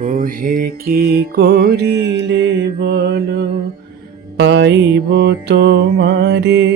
ওহে কি করিলে বলো, পাইব তোমারে,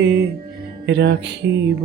রাখিব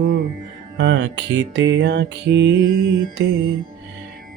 আখিতে আখিতে।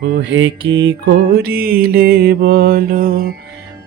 ওহে কি করিলে বলো,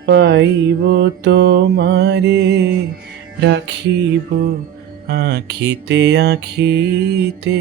পাইব তোমারে, রাখিব আখিতে আখিতে।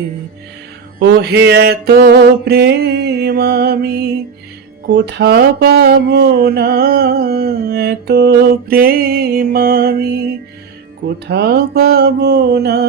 ওহে এত প্রেম আমি কোথা পাবো না, এত প্রেম আমি কোথা পাবো না,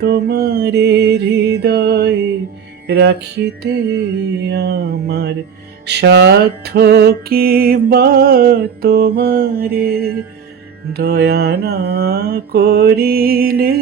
তোমারে হৃদয়ে রাখিতে আমার সাধ্য কি বা তোমারে দয়া না করিলে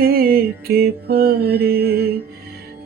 কে পারে।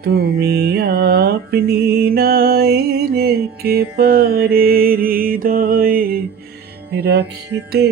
তুমি আপনি না এলে কে পারে হৃদয়ে রাখিতে।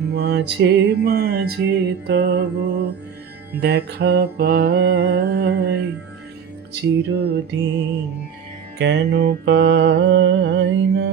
মাঝে মাঝে তব দেখা পাই, চিরদিন কেন পাই না।